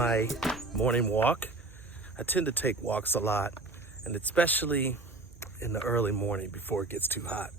my morning walk. I tend to take walks a lot, and especially in the early morning before it gets too hot.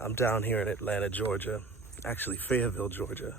I'm down here in Atlanta, Georgia, actually Fayetteville, Georgia,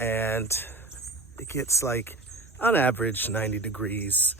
and it gets like on average 90 degrees,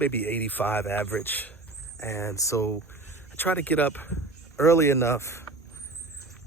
maybe 85 average. And so I try to get up early enough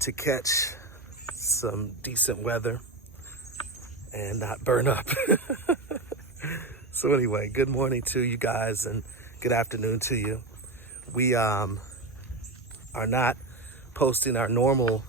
to catch some decent weather and not burn up. So anyway, good morning to you guys and good afternoon to you. We are not posting our normal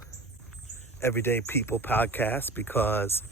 Everyday People podcast because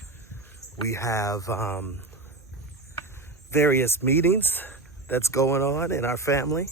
we have various meetings that's going on in our family.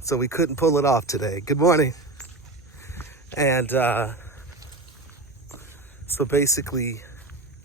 So we couldn't pull it off today. Good morning. And so basically,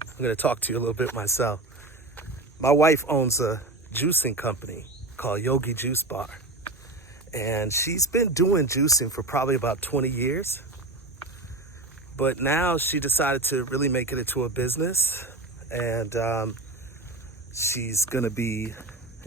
I'm going to talk to you a little bit myself. My wife owns a juicing company called Yogi Juice Bar. And she's been doing juicing for probably about 20 years. But now she decided to really make it into a business. And she's going to be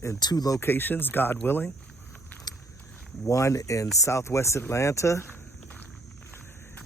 in 2 locations, God willing. One in Southwest Atlanta,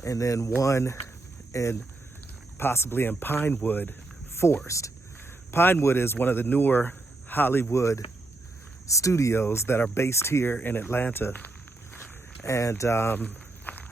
and then one in possibly in Pinewood Forest. Pinewood is one of the newer Hollywood studios that are based here in Atlanta. And I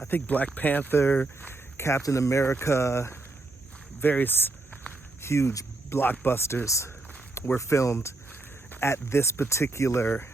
think Black Panther, Captain America, various huge blockbusters were filmed at this particular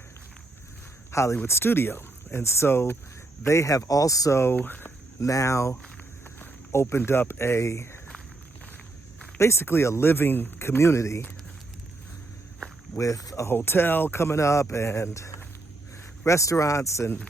Hollywood studio. And so they have also now opened up basically a living community with a hotel coming up and restaurants and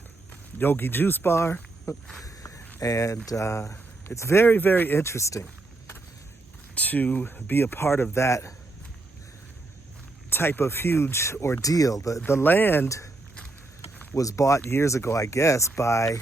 Yogi Juice Bar. And it's very, very interesting to be a part of that type of huge ordeal. The land was bought years ago, I guess, by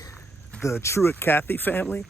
the Truett Cathy family,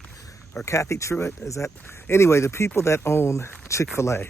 or Cathy Truett, is that? Anyway, the people that own Chick-fil-A,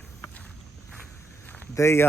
they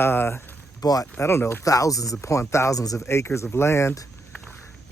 bought, I don't know, thousands upon thousands of acres of land,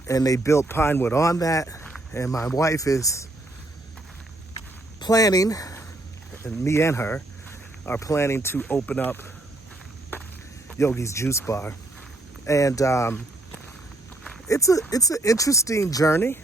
and they built Pinewood on that. And my wife is planning, and me and her are planning to open up Yogi's Juice Bar. And it's an interesting journey.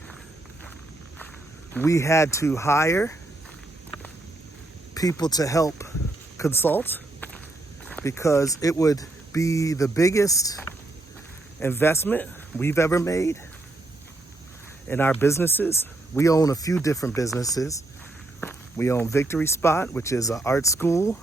We had to hire people to help consult because it would be the biggest investment we've ever made in our businesses. We own a few different businesses. We own Victory Spot, which is an art school.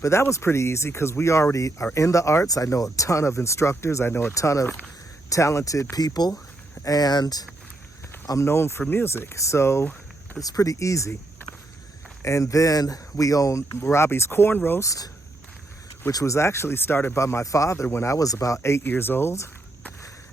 But that was pretty easy because we already are in the arts. I know a ton of instructors. I know a ton of talented people. And I'm known for music, so it's pretty easy. And then we own Robbie's Corn Roast, which was actually started by my father when I was about 8 years old.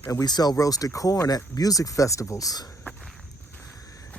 And we sell roasted corn at music festivals.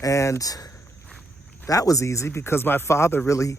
And that was easy because my father really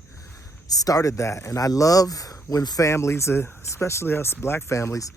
started that. And I love when families, especially us Black families,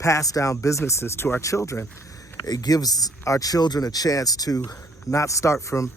pass down businesses to our children. It gives our children a chance to not start from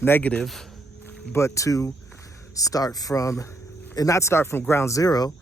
negative, but to start from, and not start from ground zero,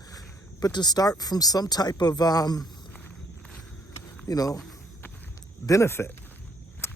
but to start from some type of, benefit.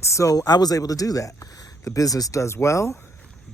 So I was able to do that. The business does well,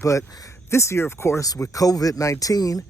but this year, of course, with COVID-19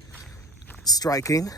striking,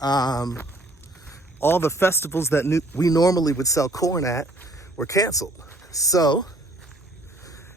all the festivals that we normally would sell corn at were canceled. So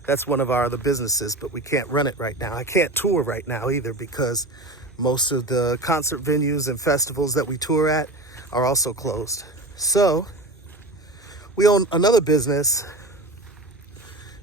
that's one of our other businesses, but we can't run it right now. I can't tour right now either because most of the concert venues and festivals that we tour at are also closed. So we own another business.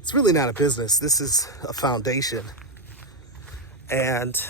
It's really not a business. This is a foundation. And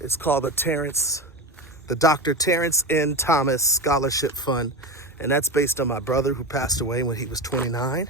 it's called the Dr. Terrence N. Thomas Scholarship Fund. And that's based on my brother who passed away when he was 29.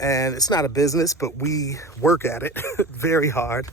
And it's not a business, but we work at it very hard.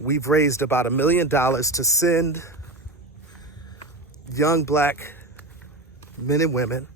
we've raised about $1 million to send young black men and women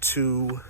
to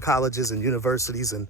colleges and universities and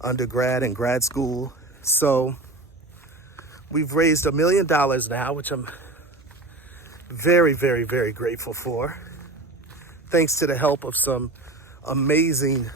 undergrad and grad school. So we've raised $1 million now, which I'm very, very, very grateful for. Thanks to the help of some amazing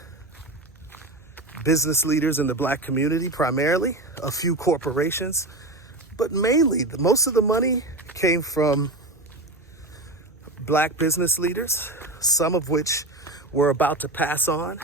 business leaders in the black community, primarily, a few corporations, but mainly most of the money came from black business leaders, some of which were about to pass on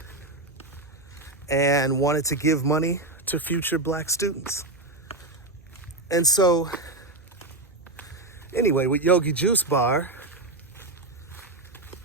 and wanted to give money to future black students. And so, anyway, with Yogi Juice Bar,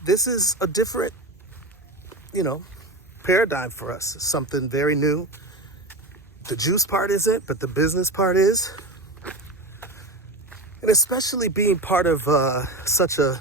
this is a different, paradigm for us. It's something very new. The juice part isn't, but the business part is. And especially being part of such a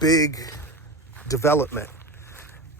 big development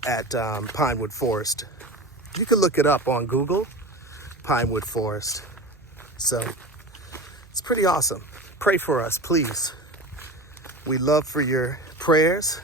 at Pinewood Forest. You can look it up on Google, Pinewood Forest. So it's pretty awesome. Pray for us, please. We love for your prayers.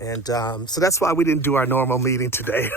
And so that's why we didn't do our normal meeting today.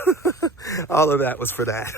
All of that was for that.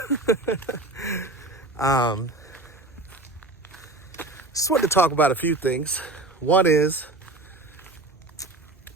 Just wanted to talk about a few things. One is,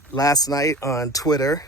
last night on Twitter,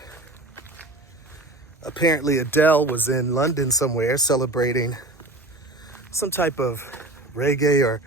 apparently Adele was in London somewhere celebrating some type of reggae or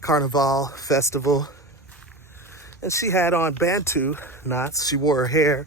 carnival festival. And she had on Bantu Knots. She wore her hair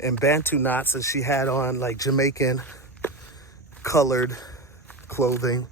in Bantu Knots, and she had on like Jamaican colored clothing,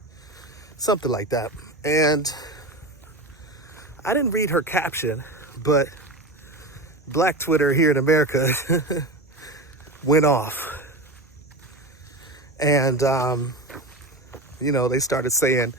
something like that. And I didn't read her caption, but Black Twitter here in America went off. And, they started saying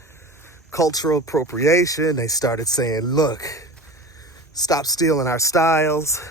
cultural appropriation. They started saying, look, stop stealing our styles.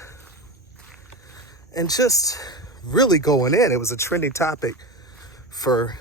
And just really going in. It was a trending topic for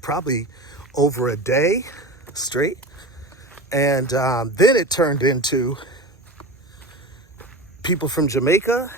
probably over a day straight. And then it turned into people from Jamaica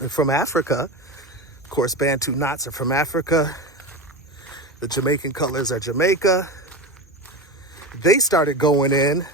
and from Africa. Of course, Bantu Knots are from Africa. The Jamaican colors are Jamaica. They started going in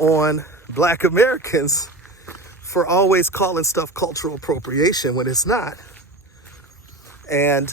on Black Americans for always calling stuff cultural appropriation when it's not. And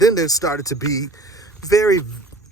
then there started to be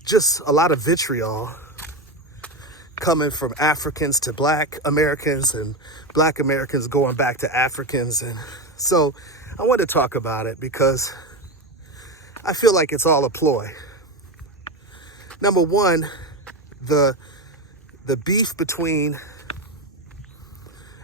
just a lot of vitriol coming from Africans to Black Americans and Black Americans going back to Africans. And so I wanted to talk about it because I feel like it's all a ploy. Number one, the beef between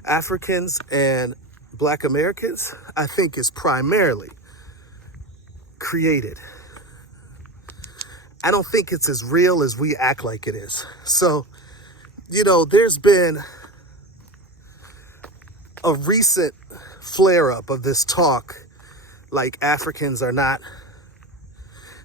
Africans and Black Americans, I think, is primarily created. I don't think it's as real as we act like it is. So, there's been a recent flare-up of this talk like Africans are not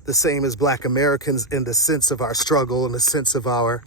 the same as Black Americans in the sense of our struggle, in the sense of our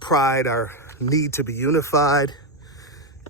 pride, our need to be unified.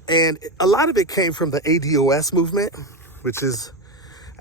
And a lot of it came from the ADOS movement, which is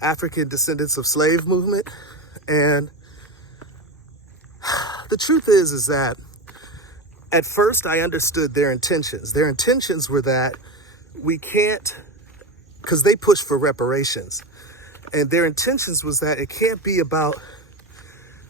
African Descendants of Slave movement. And the truth is that at first I understood their intentions. Their intentions were that we can't, because they pushed for reparations. And their intentions was that it can't be about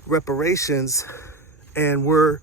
reparations and we're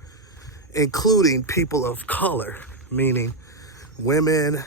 including people of color, meaning women,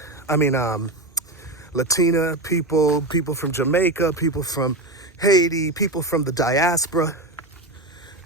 Latina people from Jamaica, people from Haiti, people from the diaspora.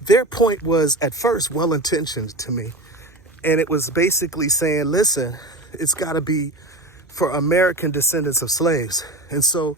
Their point was at first well-intentioned to me. And it was basically saying, listen, it's got to be for American descendants of slaves. And so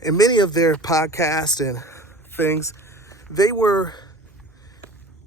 in many of their podcasts and things, they were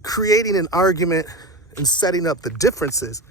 creating an argument and setting up the differences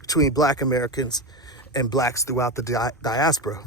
between Black Americans and Blacks throughout the diaspora.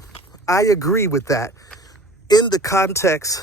I agree with that in the context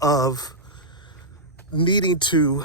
of needing to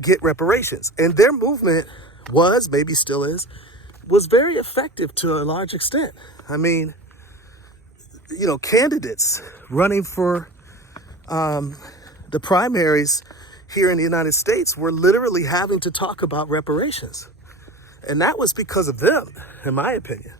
get reparations. And their movement was, maybe still is, was very effective to a large extent. I mean, candidates running for the primaries here in the United States were literally having to talk about reparations. And that was because of them, in my opinion.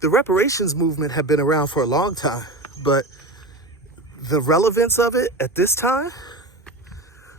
The reparations movement had been around for a long time, but the relevance of it at this time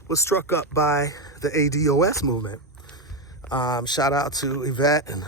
was struck up by the ADOS movement. Shout out to Yvette and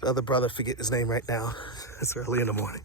the other brother, forget his name right now. It's early in the morning.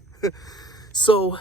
So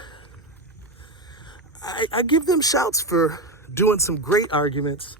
I give them shouts for doing some great arguments,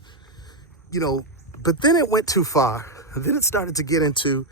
but then it went too far. Then it started to get into,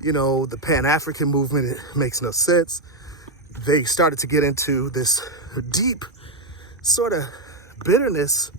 the Pan-African movement. It makes no sense. They started to get into this deep sort of bitterness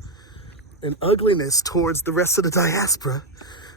and ugliness towards the rest of the diaspora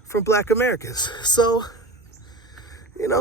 from Black Americans. So,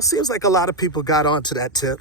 seems like a lot of people got onto that tip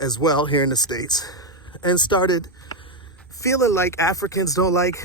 as well here in the States and started feeling like Africans don't like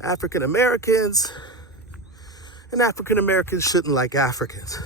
African Americans and African Americans shouldn't like Africans.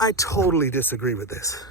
I totally disagree with this.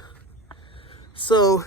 So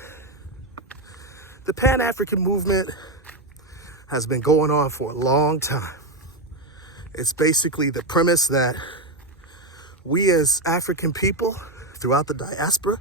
the Pan-African movement has been going on for a long time. It's basically the premise that we as African people throughout the diaspora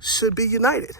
should be united.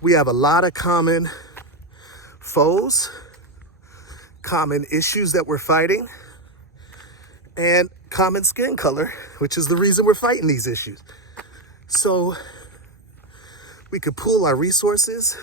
We have a lot of common foes, common issues that we're fighting, and common skin color, which is the reason we're fighting these issues. So we could pool our resources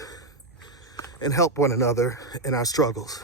and help one another in our struggles.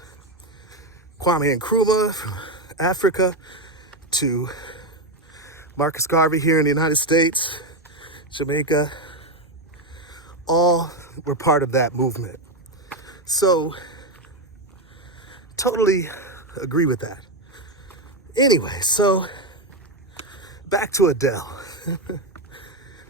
Kwame Nkrumah from Africa to Marcus Garvey here in the United States, Jamaica, all were part of that movement. So, totally agree with that. Anyway, so back to Adele.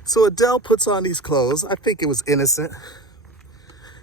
So Adele puts on these clothes. I think it was innocent.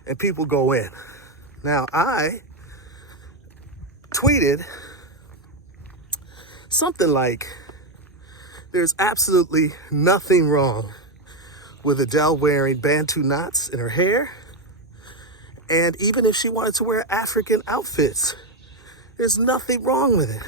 And people go in. Now, I tweeted something like, there's absolutely nothing wrong with Adele wearing Bantu knots in her hair. And even if she wanted to wear African outfits, there's nothing wrong with it.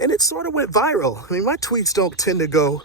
And it sort of went viral. I mean, my tweets don't tend to go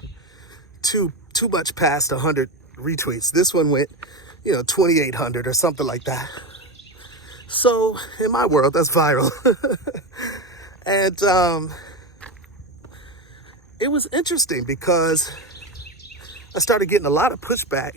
too much past 100 retweets. This one went, 2,800 or something like that. So in my world, that's viral. And it was interesting because I started getting a lot of pushback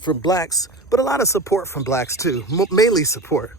from blacks, but a lot of support from blacks too, mainly support.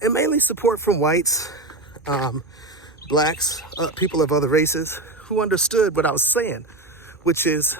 And mainly support from whites, blacks, people of other races who understood what I was saying, which is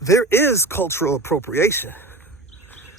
there is cultural appropriation.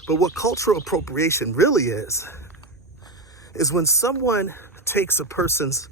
But what cultural appropriation really is when someone takes a person's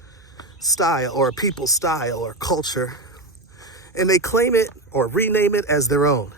style or a people's style or culture and they claim it or rename it as their own.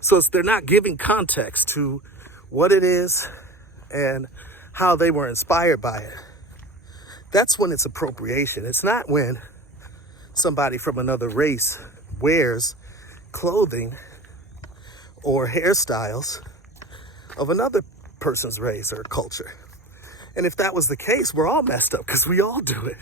So they're not giving context to what it is and how they were inspired by it. That's when it's appropriation. It's not when somebody from another race wears clothing or hairstyles of another person's race or culture. And if that was the case, we're all messed up because we all do it.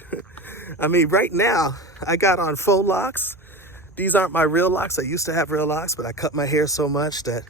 I mean, right now, I got on faux locks. These aren't my real locks. I used to have real locks, but I cut my hair so much that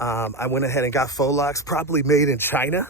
I went ahead and got faux locks, probably made in China.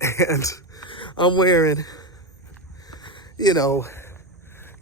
And I'm wearing,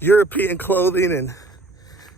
European clothing and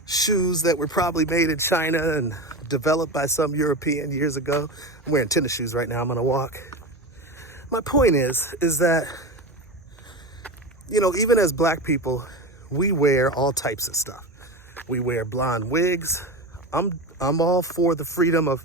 shoes that were probably made in China and developed by some European years ago. I'm wearing tennis shoes right now. I'm on a walk. My point is that, even as black people, we wear all types of stuff. We wear blonde wigs. I'm all for the freedom of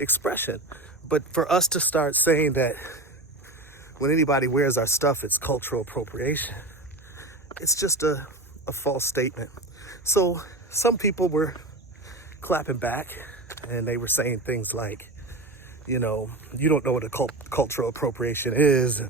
expression. But for us to start saying that when anybody wears our stuff, it's cultural appropriation, it's just a false statement. So some people were clapping back and they were saying things like, you don't know what a cultural appropriation is.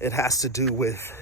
It has to do with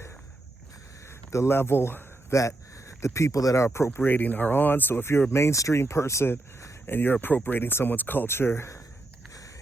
the level that the people that are appropriating are on. So if you're a mainstream person and you're appropriating someone's culture,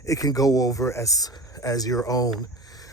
it can go over as your own.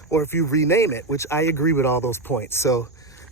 Or if you rename it, which I agree with all those points. So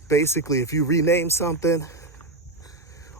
basically, if you rename something,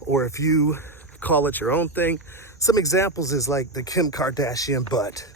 or if you call it your own thing, some examples is like the Kim Kardashian butt,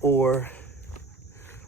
or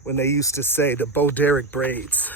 when they used to say the Bo Derek braids.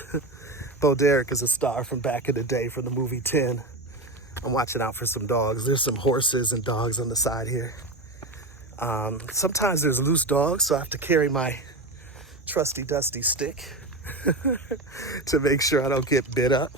Bo Derek is a star from back in the day from the movie 10. I'm watching out for some dogs. There's some horses and dogs on the side here. Sometimes there's loose dogs, so I have to carry my trusty dusty stick to make sure I don't get bit up.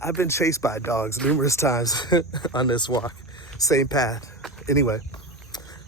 I've been chased by dogs numerous times on this walk. Same path. Anyway,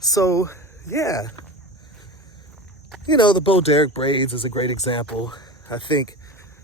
so yeah. The Bo Derek braids is a great example. I think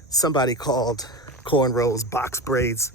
somebody called cornrows box braids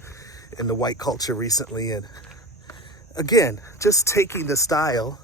in the white culture recently. And again, just taking the style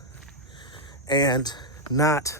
and not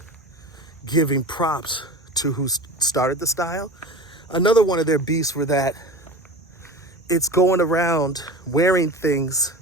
giving props to who started the style. Another one of their beefs were that it's going around wearing things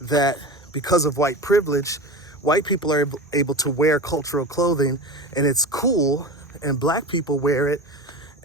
that, because of white privilege, white people are able to wear cultural clothing and it's cool, and black people wear it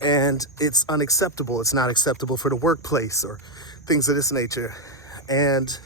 and it's unacceptable. It's not acceptable for the workplace or things of this nature. And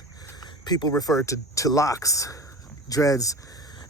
people refer to locks, dreads,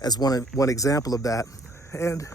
as one example of that. And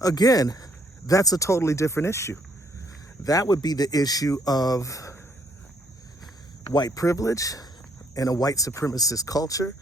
again, that's a totally different issue. That would be the issue of white privilege and a white supremacist culture.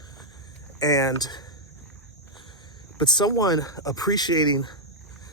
But someone appreciating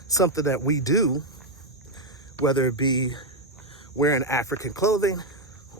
something that we do, whether it be wearing African clothing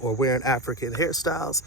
or wearing African hairstyles,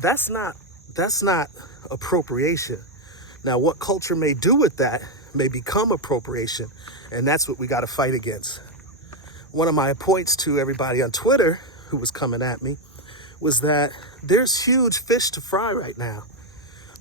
that's not appropriation. Now, what culture may do with that may become appropriation, and that's what we got to fight against. One of my points to everybody on Twitter who was coming at me was that there's huge fish to fry right now.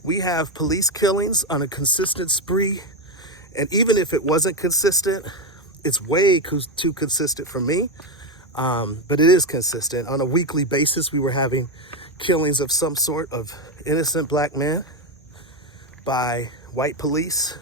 We have police killings on a consistent spree, and even if it wasn't consistent, it's way too consistent for me, but it is consistent. On a weekly basis, we were having killings of some sort of innocent black men by white police,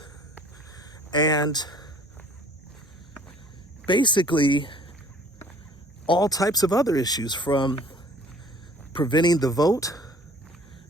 and basically all types of other issues, from preventing the vote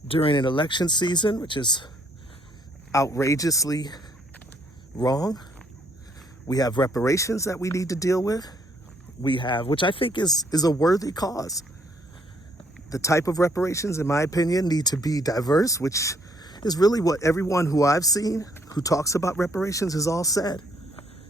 during an election season, which is outrageously wrong. We have reparations that we need to deal with. We have, which I think is a worthy cause. The type of reparations, in my opinion, need to be diverse, which is really what everyone who I've seen who talks about reparations has all said.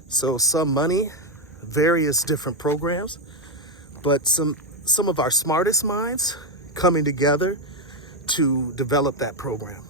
So some money, various different programs, but some of our smartest minds coming together to develop that program.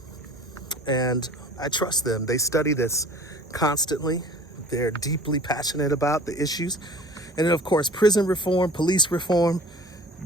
And I trust them. They study this constantly. They're deeply passionate about the issues. And then, of course, prison reform, police reform,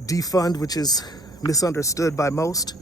defund, which is misunderstood by most.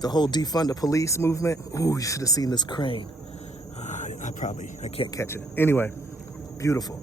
The whole defund the police movement. Ooh, you should have seen this crane. I can't catch it. Anyway, beautiful.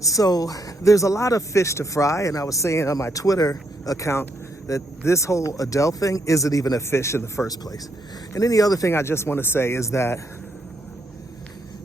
So there's a lot of fish to fry. And I was saying on my Twitter account that this whole Adele thing isn't even a fish in the first place. And then the other thing I just want to say is that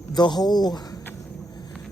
the whole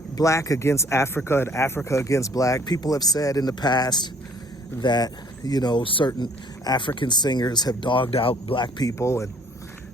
black against Africa and Africa against black, people have said in the past that, certain African singers have dogged out black people and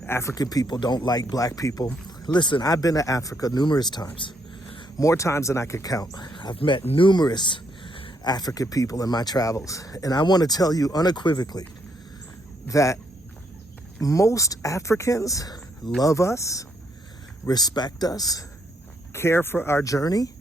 African people don't like black people. Listen, I've been to Africa numerous times, more times than I could count. I've met numerous African people in my travels. And I want to tell you unequivocally that most Africans love us, respect us, care for our journey,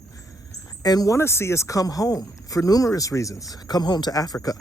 and want to see us come home for numerous reasons. Come home to Africa.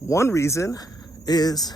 One reason is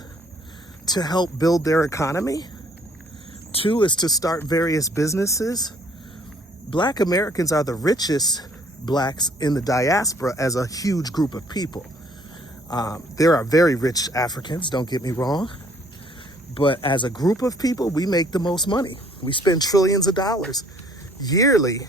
to help build their economy. Two is to start various businesses. Black Americans are the richest blacks in the diaspora as a huge group of people. There are very rich Africans, don't get me wrong, But as a group of people, we make the most money. We spend trillions of dollars yearly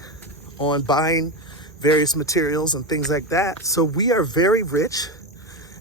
on buying various materials and things like that. So we are very rich,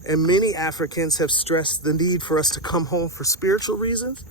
and many Africans have stressed the need for us to come home for spiritual reasons,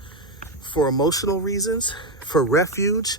for emotional reasons, for refuge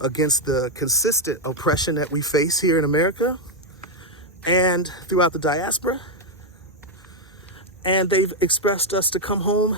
against the consistent oppression that we face here in America and throughout the diaspora. And they've expressed us to come home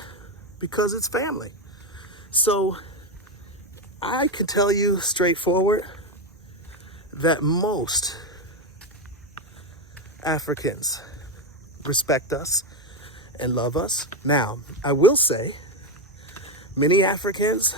because it's family. So I can tell you straightforward that most Africans respect us and love us. Now, I will say, many Africans,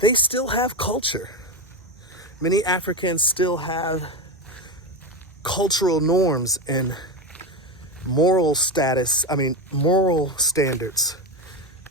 they still have culture. Many Africans still have cultural norms and moral standards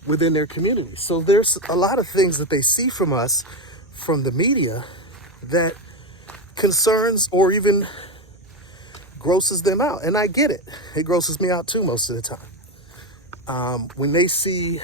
within their community. So there's a lot of things that they see from us, from the media, that concerns or even grosses them out. And I get it. It grosses me out too most of the time. When they see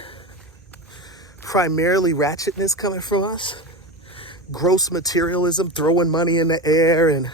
primarily ratchetness coming from us, gross materialism, throwing money in the air and,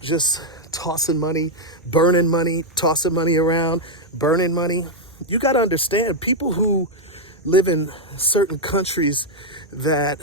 just tossing money, burning money, tossing money around, burning money. You got to understand, people who live in certain countries that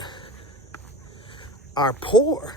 are poor,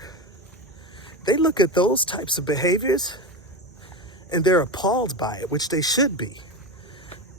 they look at those types of behaviors and they're appalled by it, which they should be.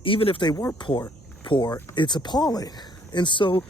Even if they weren't poor, it's appalling. And so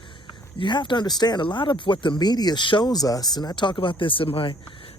you have to understand, a lot of what the media shows us, and I talk about this in my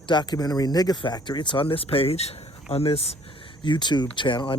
documentary Nigga Factory, it's on this page, on this YouTube channel,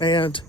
and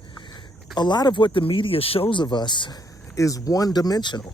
a lot of what the media shows of us is one-dimensional.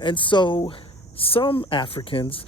And so some Africans'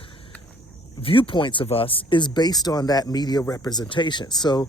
viewpoints of us is based on that media representation. So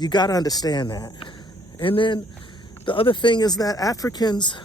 you got to understand that. And then the other thing is that Africans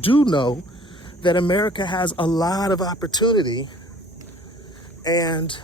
do know that America has a lot of opportunity, and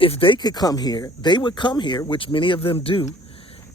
if they could come here, they would come here, which many of them do,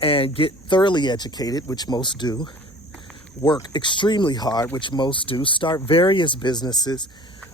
and get thoroughly educated, which most do, work extremely hard, which most do, start various businesses,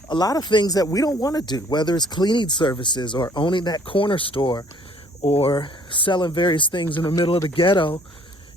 a lot of things that we don't want to do, whether it's cleaning services or owning that corner store or selling various things in the middle of the ghetto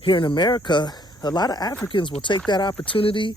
here in America. A lot of Africans will take that opportunity,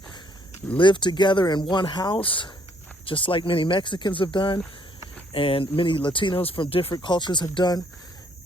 live together in one house, just like many Mexicans have done and many Latinos from different cultures have done,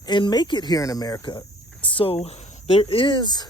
and make it here in America. So there is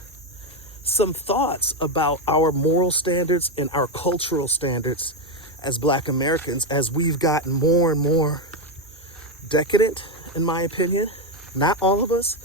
some thoughts about our moral standards and our cultural standards as Black Americans as we've gotten more and more decadent, in my opinion. Not all of us,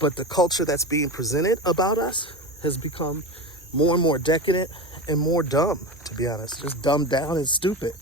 but the culture that's being presented about us has become more and more decadent and more dumb, to be honest, just dumbed down and stupid.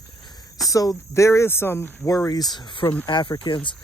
So there is some worries from Africans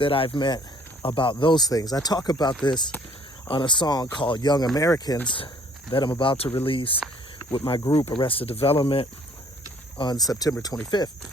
that I've met about those things. I talk about this on a song called Young Americans that I'm about to release with my group Arrested Development on September 25th.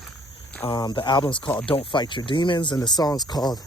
The album's called Don't Fight Your Demons, and the song's called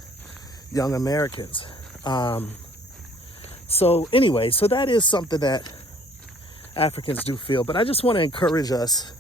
Young Americans. So that is something that Africans do feel, but I just want to encourage us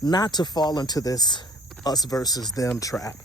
not to fall into this us versus them trap.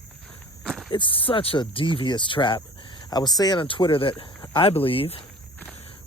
It's such a devious trap. I was saying on Twitter that I believe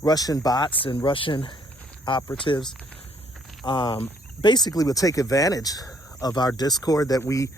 Russian bots and Russian operatives basically will take advantage of our discord that we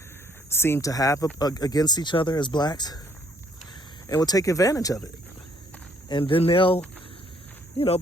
seem to have against each other as Blacks, and will take advantage of it. And then they'll,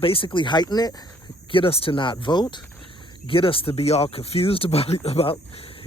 basically heighten it, get us to not vote, get us to be all confused about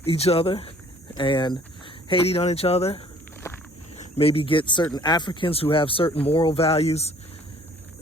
each other and hating on each other. Maybe get certain Africans who have certain moral values,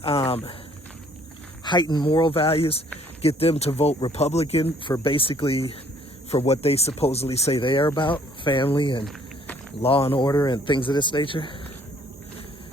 heightened moral values, get them to vote Republican for what they supposedly say they are about, family and law and order and things of this nature.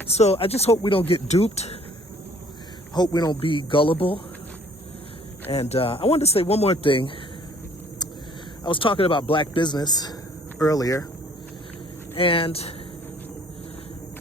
So I just hope we don't get duped. Hope we don't be gullible. And I wanted to say one more thing. I was talking about Black business earlier, and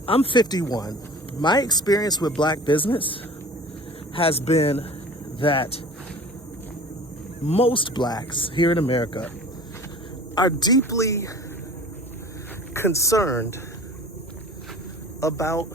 I'm 51. My experience with Black business has been that most blacks here in America are deeply concerned about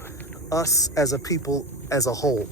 us as a people as a whole.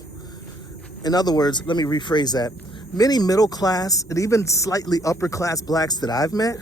In other words, let me rephrase that. Many middle class and even slightly upper class blacks that I've met,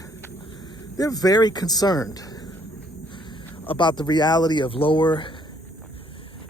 they're very concerned about the reality of lower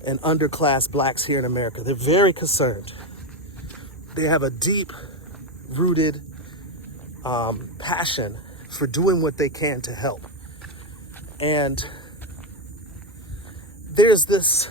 and underclass blacks here in America. They're very concerned. They have a deep rooted passion for doing what they can to help. And there's this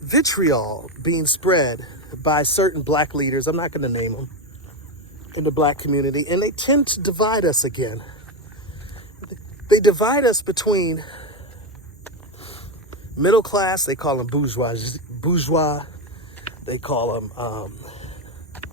vitriol being spread by certain black leaders, I'm not going to name them, in the black community, and they tend to divide us again. They divide us between middle class, they call them bourgeois, they call them,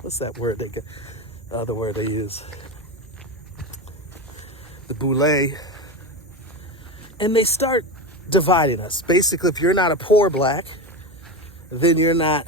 what's that word the other word they use? The boule. And they start dividing us. Basically, if you're not a poor black, then you're not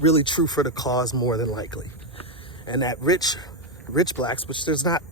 really true for the cause, more than likely. And that rich blacks, which there's not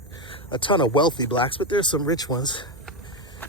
a ton of wealthy blacks, but there's some rich ones,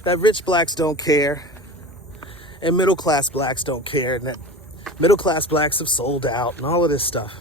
that rich blacks don't care, and middle class blacks don't care, and that middle class blacks have sold out, and all of this stuff.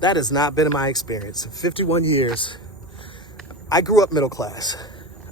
That has not been my experience. In 51 years, I grew up middle class.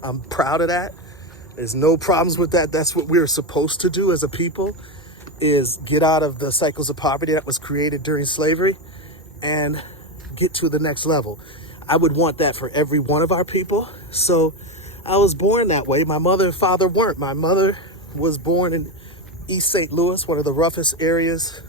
I'm proud of that. There's no problems with that. That's what we're supposed to do as a people, is get out of the cycles of poverty that was created during slavery and get to the next level. I would want that for every one of our people. So I was born that way. My mother and father weren't. My mother was born in East St. Louis, one of the roughest areas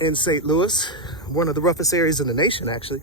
in St. Louis, one of the roughest areas in the nation, actually.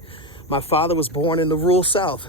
My father was born in the rural South,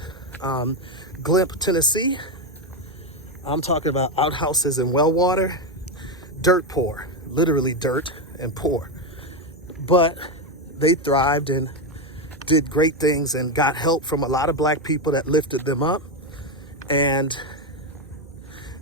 Glimp, Tennessee. I'm talking about outhouses and well water, dirt poor, literally dirt and poor. But they thrived and did great things and got help from a lot of black people that lifted them up, and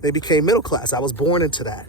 they became middle class. I was born into that.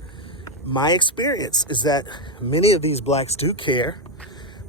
My experience is that many of these blacks do care.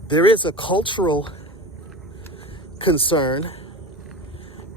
There is a cultural concern,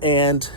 and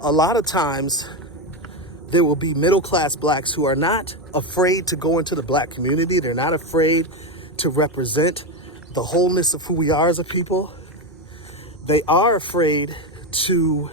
a lot of times there will be middle class blacks who are not afraid to go into the black community. They're not afraid to represent the wholeness of who we are as a people. They are afraid to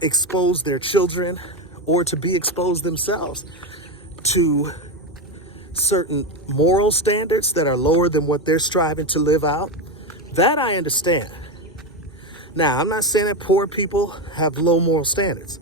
expose their children or to be exposed themselves to certain moral standards that are lower than what they're striving to live out. That I understand. Now, I'm not saying that poor people have low moral standards.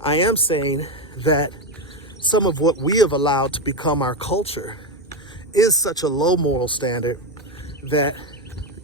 I am saying that some of what we have allowed to become our culture is such a low moral standard that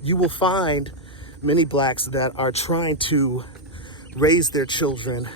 you will find many blacks that are trying to raise their children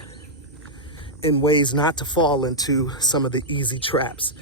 in ways not to fall into some of the easy traps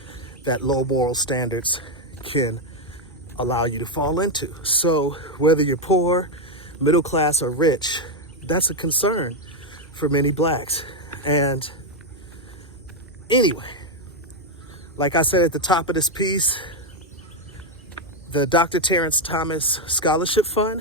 that low moral standards can allow you to fall into. So whether you're poor, middle class, or rich, that's a concern for many blacks. And anyway, like I said at the top of this piece, the Dr. Terrence Thomas Scholarship Fund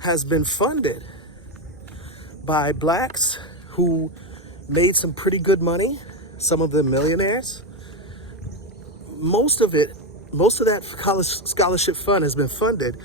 has been funded by blacks who made some pretty good money, some of them millionaires. Most of that college scholarship fund has been funded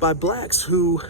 by blacks who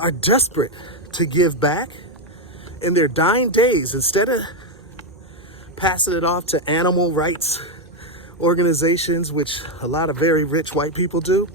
are desperate to give back in their dying days. Instead of passing it off to animal rights organizations, which a lot of very rich white people do,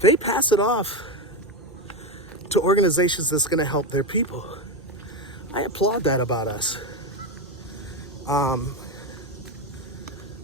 they pass it off to organizations that's going to help their people. I applaud that about us.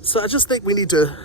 So I just think we need to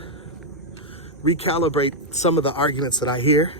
recalibrate some of the arguments that I hear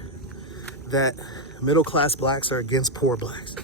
that middle-class blacks are against poor blacks.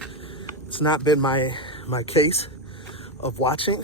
It's not been my case of watching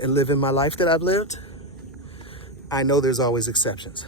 and living my life that I've lived. I know there's always exceptions.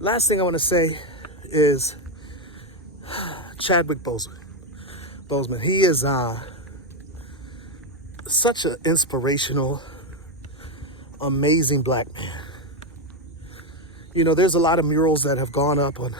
Last thing I want to say is Chadwick Boseman. He is such an inspirational amazing black man. You know, there's a lot of murals that have gone up on,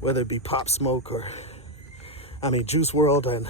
whether it be Pop Smoke or, Juice WRLD and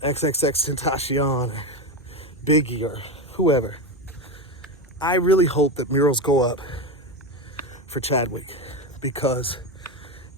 XXXTentacion or Biggie or whoever. I really hope that murals go up for Chadwick, because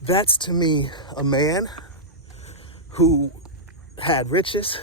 that's, to me, a man who had riches,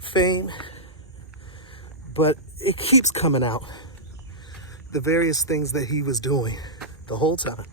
fame, but it keeps coming out, the various things that he was doing the whole time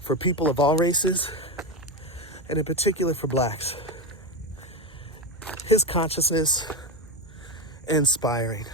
for people of all races, and in particular for blacks. His consciousness, inspiring.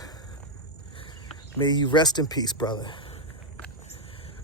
May you rest in peace, brother.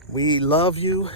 We love you.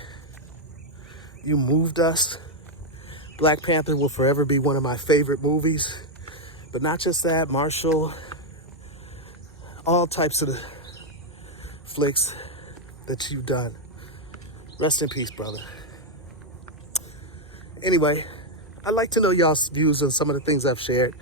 You moved us. Black Panther will forever be one of my favorite movies. But not just that, Marshall, all types of the flicks that you've done. Rest in peace, brother. Anyway, I'd like to know y'all's views on some of the things I've shared.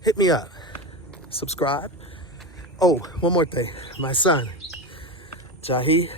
Hit me up. Subscribe. Oh, one more thing. My son, Jahi,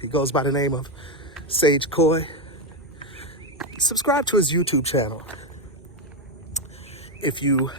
he goes by the name of Sage Coy. Subscribe to his YouTube channel if you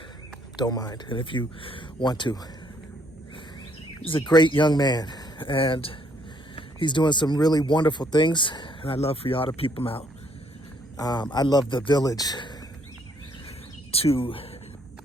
don't mind and if you want to. He's a great young man and he's doing some really wonderful things, and I'd love for y'all to peep him out. I love the village to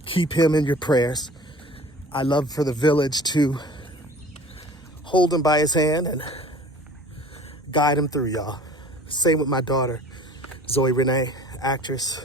keep him in your prayers. I love for the village to hold him by his hand and guide him through, y'all. Same with my daughter, Zoe Renee, actress.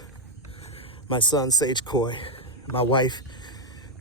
My son, Sage Coy. My wife,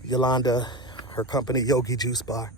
Yolanda, her company, Yogi Juice Bar.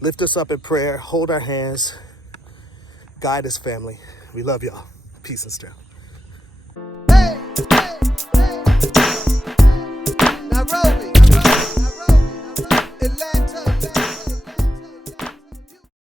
Lift us up in prayer, hold our hands, guide us, family. We love y'all. Peace and strength.